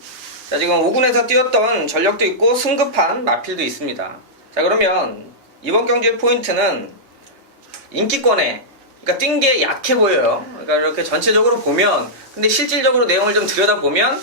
자, 지금 5군에서 뛰었던 전력도 있고 승급한 마필도 있습니다. 자, 그러면 이번 경주의 포인트는 인기권에, 그러니까 뛴 게 약해 보여요. 그러니까 이렇게 전체적으로 보면, 근데 실질적으로 내용을 좀 들여다보면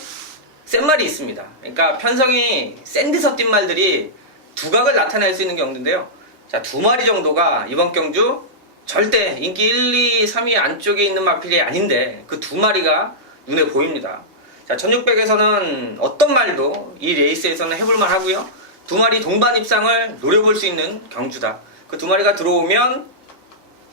센 말이 있습니다. 그러니까 편성이 센 데서 뛴 말들이 두각을 나타낼 수 있는 경주인데요. 자, 두 마리 정도가 이번 경주 절대 인기 1, 2, 3위 안쪽에 있는 마필이 아닌데 그 두 마리가 눈에 보입니다. 자, 1600에서는 어떤 말도 이 레이스에서는 해볼만 하고요. 두 마리 동반 입상을 노려볼 수 있는 경주다. 그 두 마리가 들어오면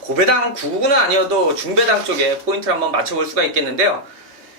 고배당 9구는 아니어도 중배당 쪽에 포인트를 한번 맞춰볼 수가 있겠는데요.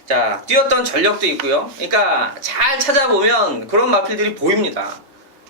자, 뛰었던 전력도 있고요. 그러니까 잘 찾아보면 그런 마필들이 보입니다.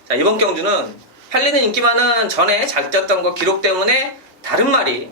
자, 이번 경주는 팔리는 인기만은 전에 잘 뛰었던 거 기록 때문에 다른 말이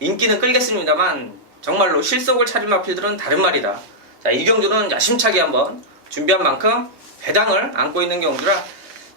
인기는 끌겠습니다만 정말로 실속을 차린 마필들은 다른 말이다. 자, 이 경주는 야심차게 한번 준비한 만큼 배당을 안고 있는 경주라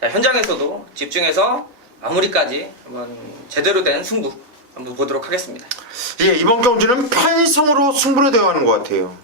자, 현장에서도 집중해서 마무리까지 한번 제대로 된 승부 한번 보도록 하겠습니다. 예, 이번 경주는 편성으로 승부를 대하는 것 같아요.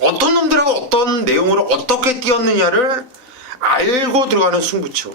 어떤 놈들하고 어떤 내용으로 어떻게 뛰었느냐를 알고 들어가는 승부처.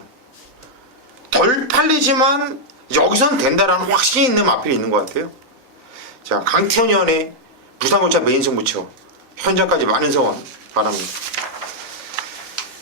덜 팔리지만 여기선 된다라는 확신이 있는 마필이 있는 것 같아요. 자, 강태현 의원의 부산고차 메인 승부처. 현장까지 많은 성원 바랍니다.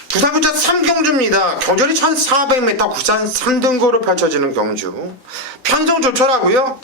부산고차 3경주입니다. 경절이 1400m 국산 3등고로 펼쳐지는 경주. 편성 조촐하고요.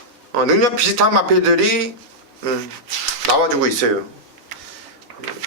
능력 비슷한 마필들이 나와주고 있어요.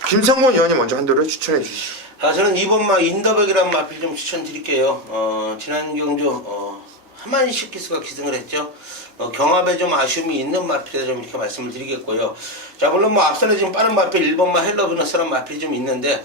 김성곤 의원이 먼저 한도를 추천해 주시죠. 저는 이번마 인더백이라는 마필 좀 추천드릴게요. 지난 경주 하만식 기수가 기승을 했죠. 경합에 좀 아쉬움이 있는 마필이다 좀 이렇게 말씀을 드리겠고요. 자, 물론 뭐 앞선에 지금 빠른 마필 1번마 헬러비너스라는 마필이 좀 있는데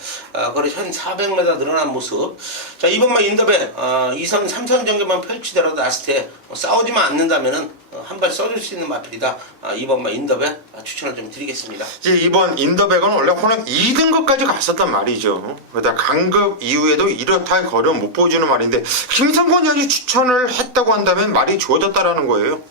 거리 1400m 늘어난 모습. 자, 이번마 인더백 2선 3선 전개만 펼치더라도 라스트에 싸우지만 않는다면은 한 발 써줄 수 있는 마필이다. 2번마 인더백 추천을 좀 드리겠습니다. 이제 이번 인더백은 원래 혼합 2등급까지 갔었단 말이죠. 그러다 강급 이후에도 이렇다 거리는 못 보여주는 말인데 김성곤 의원이 추천을 했다고 한다면 말이 좋아졌다라는 거예요.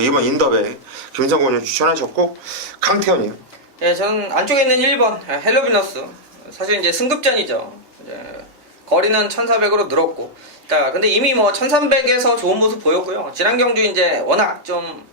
이번 인더백 김성곤 의원이 추천하셨고 강태현이요. 예, 저는 안쪽에 있는 1번 헬로비너스 사실 이제 승급전이죠. 이제 거리는 1400으로 늘었고 자, 근데 이미 뭐 1300에서 좋은 모습 보였고요. 지난 경주 이제 워낙 좀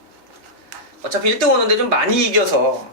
어차피 1등 오는데 좀 많이 이겨서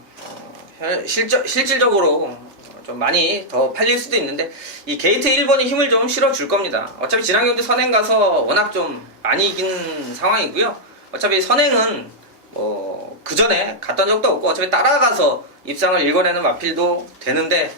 실질적으로 좀 많이 더 팔릴 수도 있는데 이 게이트 1번이 힘을 좀 실어줄 겁니다. 어차피 지난 경주 선행 가서 워낙 좀 많이 이긴 상황이고요. 어차피 선행은 뭐 그전에 갔던 적도 없고 어차피 따라가서 입상을 읽어내는 마필도 되는데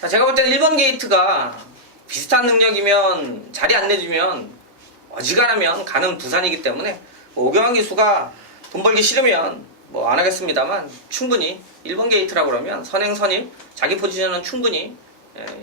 자, 제가 볼 때는 1번 게이트가 비슷한 능력이면 자리 안 내주면 어지간하면 가는 부산이기 때문에 뭐 오경환 기수가 돈 벌기 싫으면 뭐 안 하겠습니다만 충분히 1번 게이트라고 그러면 선행 선임 자기 포지션은 충분히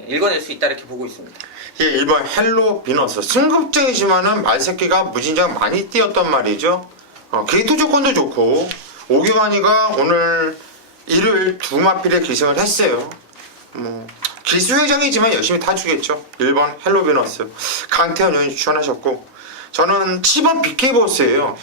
읽어낼 수 있다 이렇게 보고 있습니다. 예, 1번 헬로 비너스 승급쟁이지만은 말새끼가 무진장 많이 뛰었단 말이죠. 게이트 조건도 좋고 오경환이가 오늘 일요일 두 마필에 기승을 했어요. 기수회장이지만 열심히 타주겠죠. 1번 헬로 비너스 강태현 의원이 추천하셨고 저는 7번 BK보스예요.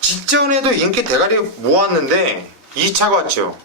직전에도 인기 대가리 모았는데 2차 갔죠.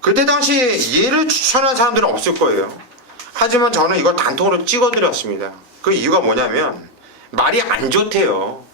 그때 당시 얘를 추천한 사람들은 없을 거예요. 하지만 저는 이걸 단통으로 찍어드렸습니다. 그 이유가 뭐냐면 말이 안 좋대요.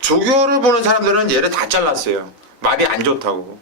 조교를 보는 사람들은 얘를 다 잘랐어요. 말이 안 좋다고.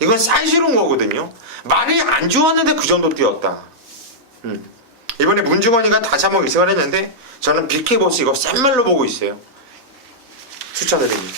이건 쌀시른 거거든요. 말이 안 좋았는데 그 정도 뛰었다. 이번에 문중원이가 다시 한번 기승을 했는데 저는 BK보스 이거 센 말로 보고 있어요. 추천드립니다.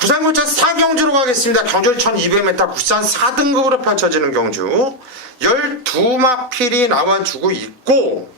부산고차 4경주로 가겠습니다. 경절 1200m 국산 4등급으로 펼쳐지는 경주 12마필이 나와주고 있고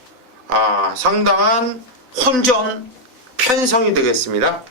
상당한 혼전 편성이 되겠습니다.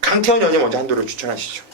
강태현 의원이 먼저 한도를 추천하시죠.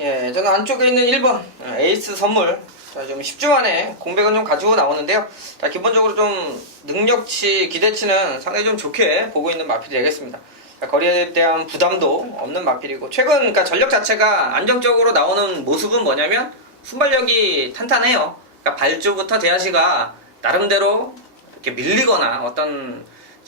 예, 저는 안쪽에 있는 1번 에이스 선물 자, 좀 10주 만에 공백은 좀 가지고 나오는데요. 자, 기본적으로 좀 능력치, 기대치는 상당히 좀 좋게 보고 있는 마필이 되겠습니다. 자, 거리에 대한 부담도 없는 마필이고 최근 그러니까 전력 자체가 안정적으로 나오는 모습은 뭐냐면 순발력이 탄탄해요. 그러니까 발주부터 대하시가 나름대로 이렇게 밀리거나 어떤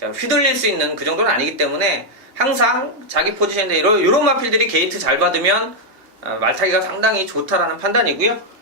휘둘릴 수 있는 그 정도는 아니기 때문에 항상 자기 포지션에 이런 마필들이 게이트 잘 받으면 말타기가 상당히 좋다라는 판단이고요.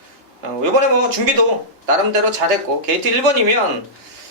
이번에 뭐 준비도 나름대로 잘했고 게이트 1번이면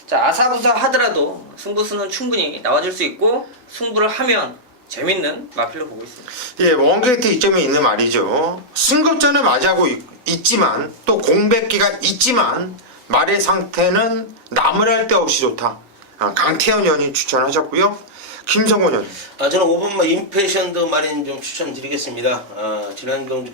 자, 아사부사 하더라도 승부수는 충분히 나와줄 수 있고 승부를 하면 재밌는 마필로 보고 있습니다. 예, 원게이트 이점이 있는 말이죠. 승급전을 맞이하고 있지만 또 공백기가 있지만 말의 상태는 나무랄 데 없이 좋다. 강태현 의원이 추천하셨고요. 김성곤 의원. 저는 5번마 임패션드 마린 좀 추천드리겠습니다. 지난 경주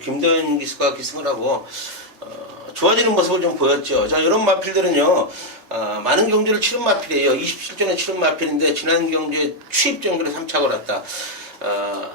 김도현 기수가 기승을 하고 좋아지는 모습을 좀 보였죠. 자, 이런 마필들은요, 많은 경주를 치른 마필이에요. 27전에 치른 마필인데, 지난 경주에 추입 정글에 3차 걸었다.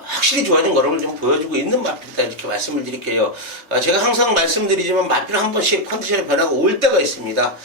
확실히 좋아진 거를 좀 보여주고 있는 마필이다 이렇게 말씀을 드릴게요. 제가 항상 말씀드리지만 마필은 한 번씩 컨디션의 변화가 올 때가 있습니다.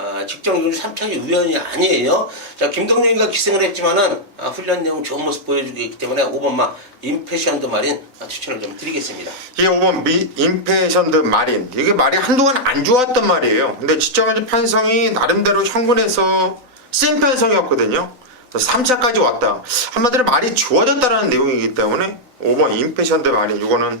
직전 경주 3차기 우연이 아니에요. 자, 김동준이가 기승을 했지만은 훈련 내용 좋은 모습 보여주고 있기 때문에 5번마 임패션드 마린 추천을 좀 드리겠습니다. 이 5번 임패션드 마린, 이게 말이 한동안 안 좋았던 말이에요. 근데 직전까지 편성이 나름대로 현군에서 센 편성이었거든요. 3차까지 왔다. 한마디로 말이 좋아졌다는 내용이기 때문에 5번 임패션드 마린, 이거는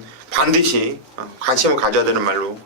반드시 관심을 가져야 되는 말로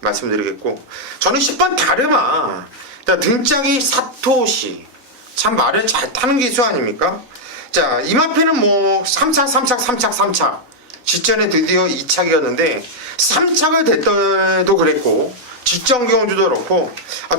말씀드리겠고, 저는 10번 다르마, 등짝이 사토시, 참 말을 잘 타는 기수 아닙니까? 자, 이마페는 뭐 3착 직전에 드디어 2착이었는데 3착을 됐던 도 그랬고, 직전 경주도 그렇고,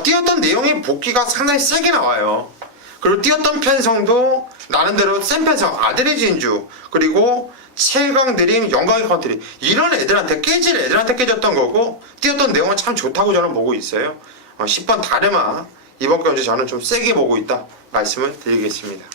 뛰었던 내용의 복귀가 상당히 세게 나와요. 그리고 뛰었던 편성도 나름대로 센 편성, 아들의 진주, 그리고 최강 드림, 영광의 컨트리, 이런 애들한테 깨질 애들한테 깨졌던 거고, 뛰었던 내용은 참 좋다고 저는 보고 있어요. 10번 다르마, 이번 경주 저는 좀 세게 보고 있다 말씀을 드리겠습니다.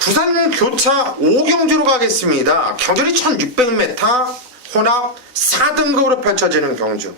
부산 교차 5경주로 가겠습니다. 경주리 1600m 혼합 4등급으로 펼쳐지는 경주.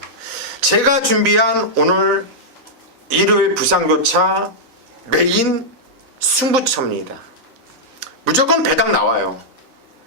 제가 준비한 오늘 일요일 부산교차 메인 승부처입니다. 무조건 배당 나와요.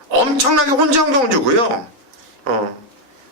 엄청나게 혼전 경주고요.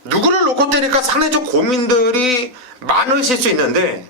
누구를 놓고 때릴까 상당히 고민들이 많으실 수 있는데,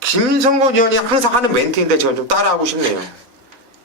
김성곤 의원이 항상 하는 멘트인데 제가 좀 따라하고 싶네요.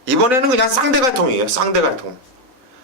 이번에는 그냥 쌍대갈통이에요. 쌍대갈통.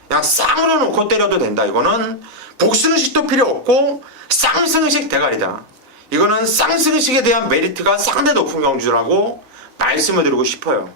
그냥 쌍으로 놓고 때려도 된다. 이거는 복승식도 필요 없고 쌍승식 대가리다. 이거는 쌍승식에 대한 메리트가 상당히 높은 경주라고 말씀을 드리고 싶어요.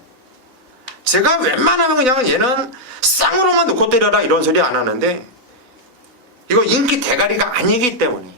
제가 웬만하면 그냥 얘는 쌍으로만 놓고 때려라 이런 소리 안 하는데, 이거 인기 대가리가 아니기 때문에,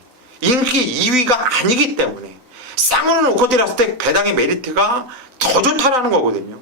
인기 2위가 아니기 때문에 쌍으로 놓고 때렸을 때 배당의 메리트가 더 좋다라는 거거든요.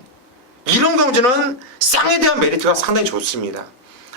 이런 경주는 쌍에 대한 메리트가 상당히 좋습니다.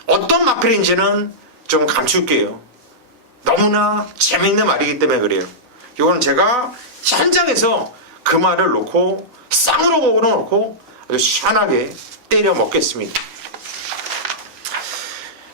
어떤 마필인지는 좀 감출게요. 너무나 재밌는 말이기 때문에 그래요. 이거는 제가 현장에서 그 말을 놓고 쌍으로 놓고 아주 시원하게 때려 먹겠습니다.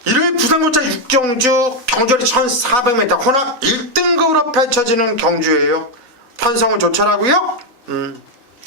일요일 부산고차 6경주 경주리 1400m 혼합 1등급으로 펼쳐지는 경주예요. 편성은 조차라고요?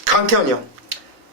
강태현이요.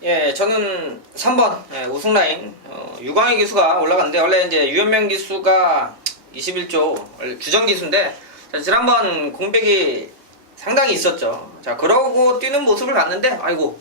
예, 저는 3번 우승라인 유광희 기수가 올라갔는데, 원래 이제 유현명 기수가 21조 주전 기수인데, 지난번 공백이 상당히 있었죠. 자, 그러고 뛰는 모습을 봤는데, 아이고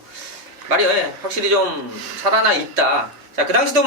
말이 확실히 좀 살아나 있다. 자, 그 당시도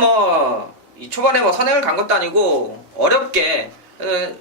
이 초반에 선행을 간 것도 아니고 어렵게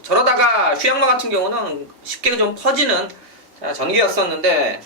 저러다가 휴양마 같은 경우는 쉽게 좀 퍼지는 전기였었는데,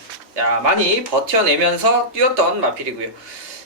많이 버텨내면서 뛰었던 마필이고요.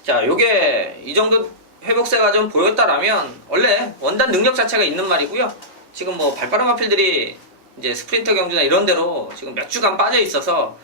자, 요게 이 정도 회복세가 좀 보였다라면 원래 원단 능력 자체가 있는 말이고요. 지금 발빠른 마필들이 이제 스프린터 경주나 이런 데로 지금 몇 주간 빠져 있어서,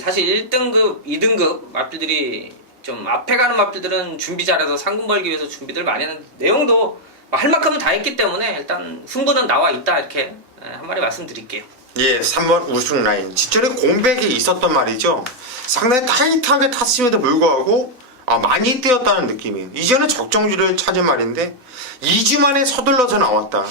사실 1등급, 2등급 마필들이 좀 앞에 가는 마필들은 준비 잘해서 상금 벌기 위해서 준비들 많이 하는 내용도 할 만큼은 다 했기 때문에 일단 승부는 나와 있다, 이렇게 한 마디 말씀드릴게요. 예, 3번 우승 라인. 직전에 공백이 있었던 말이죠. 상당히 타이트하게 탔음에도 불구하고 많이 뛰었다는 느낌이에요. 이제는 적정주를 찾은 말인데 2주 만에 서둘러서 나왔다.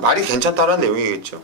말이 괜찮다는 내용이겠죠.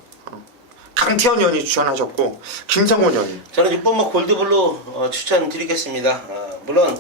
강태현 의원이 추천하셨고, 김성곤 의원이. 저는 6번마 골드블루 추천드리겠습니다. 물론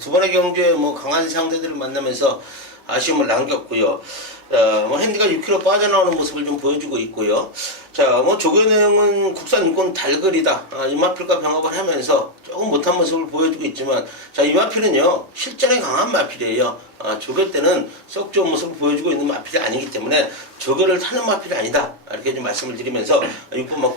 두 번의 경주에 강한 상대들을 만나면서 아쉬움을 남겼고요. 핸디가 6km 빠져나오는 모습을 좀 보여주고 있고요. 자, 조교의 내용은 국산 인권 달글이다. 이마필과 병합을 하면서 조금 못한 모습을 보여주고 있지만, 자, 이마필은요 실전에 강한 마필이에요. 조교 때는 썩 좋은 모습을 보여주고 있는 마필이 아니기 때문에 조교를 타는 마필이 아니다, 이렇게 좀 말씀을 드리면서 6번마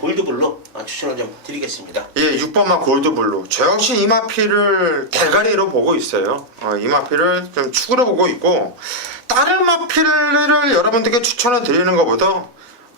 골드블루 추천을 좀 드리겠습니다. 예, 6번마 골드블루. 저 역시 이마필을 대가리로 보고 있어요. 이마필을 좀 축으로 보고 있고, 다른 마필을 여러분들께 추천을 드리는 것보다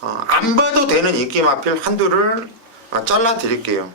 안 봐도 되는 인기 마필 한두를 잘라 드릴게요.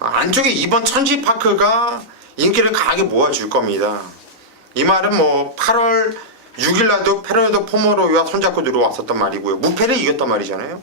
안쪽에 2번 천지파크가 인기를 강하게 모아줄 겁니다. 이 말은 8월 6일날도 페르나도 포모로와 손잡고 들어왔었던 말이고요. 무패를 이겼단 말이잖아요.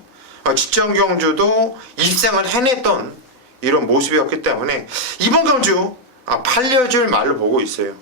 직전 경주도 입생을 해냈던 이런 모습이었기 때문에 이번 경주 팔려줄 말로 보고 있어요.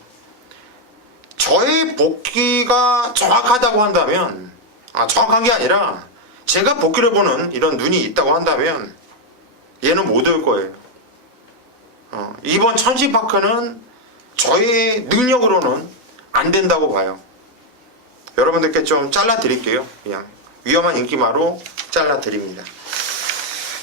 저의 복귀가 정확하다고 한다면, 정확한 게 아니라 제가 복귀를 보는 이런 눈이 있다고 한다면 얘는 못 올 거예요. 이번 천시파크는 저희 능력으로는 안 된다고 봐요. 여러분들께 좀 잘라 드릴게요. 그냥 위험한 인기마로 잘라 드립니다.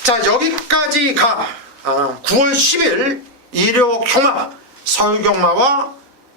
자, 여기까지가 9월 10일 이력 경마, 서울 경마와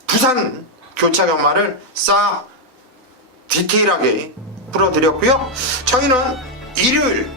부산 교차 경마를 싹 디테일하게 풀어드렸고요. 저희는 일요일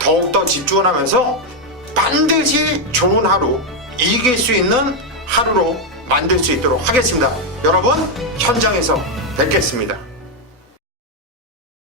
더욱더 집중을 하면서 반드시 좋은 하루, 이길 수 있는 하루로 만들 수 있도록 하겠습니다. 여러분, 현장에서 뵙겠습니다.